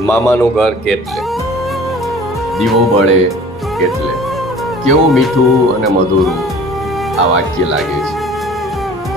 મામાનું ઘર કેટલે, દીવો બળે કેટલે. કેવું મીઠું અને મધુરું આ વાક્ય લાગે છે.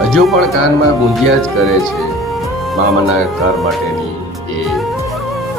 હજુ પણ કાનમાં ગુંજ્યા જ કરે છે મામાના ઘર માટેની એ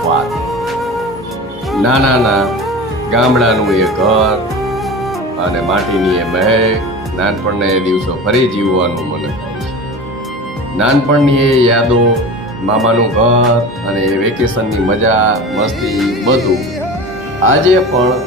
વાત. નાના ગામડાનું એ ઘર અને માટીની એ મહેક, નાનપણના એ દિવસો ફરી જીવવાનું મન થાય છે. નાનપણની એ યાદો, મામાનું ઘર અને એ વેકેશનની મજા મસ્તી બધું આજે પણ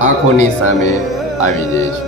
આંખોની સામે આવી જાય છે.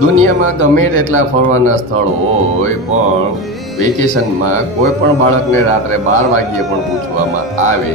દુનિયામાં ગમે તેટલા ફરવાના સ્થળ હોય પણ વેકેશનમાં કોઈ પણ બાળકને રાત્રે 12 વાગ્યે પણ પૂછવામાં આવે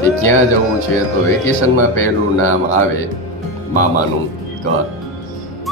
કે ક્યાં જવું છે તો વેકેશનમાં પહેલું નામ આવે મામાનું ઘર.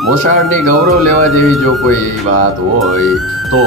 મોસાળની ગૌરવ લેવા જેવી જો કોઈ વાત હોય તો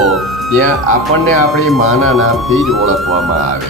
ત્યાં આપણને આપણી માના નામથી જ ઓળખવામાં આવે.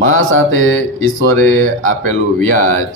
મા સાથે ઈશ્વરે આપેલું વ્યાજ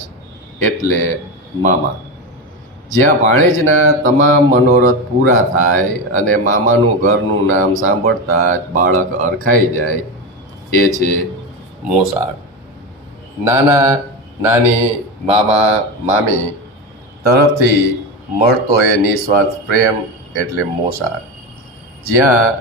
એટલે મામા. જ્યાં ભાણેજના તમામ મનોરથ પૂરા થાય અને મામાનું ઘરનું નામ સાંભળતા જ બાળક અરખાઈ જાય એ છે મોસાળ. નાના નાની, મામા મામી તરફથી મળતો એ નિસ્વાર્થ પ્રેમ એટલે મોસાળ. જ્યાં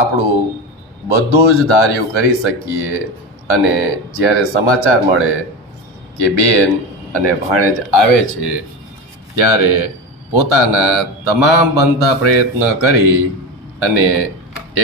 આપણું બધું જ ધાર્યું કરી શકીએ અને જ્યારે સમાચાર મળે કે બેન અને ભાણેજ આવે છે ત્યારે પોતાના તમામ બનતા પ્રયત્ન કરી અને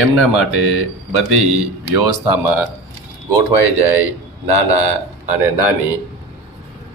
એમના માટે બધી વ્યવસ્થામાં ગોઠવાઈ જાય નાના અને નાની.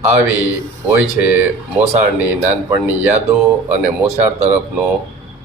આવી હોય છે મોસાળની નાનપણની યાદો અને મોસાળ તરફનો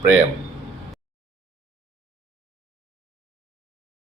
પ્રેમ.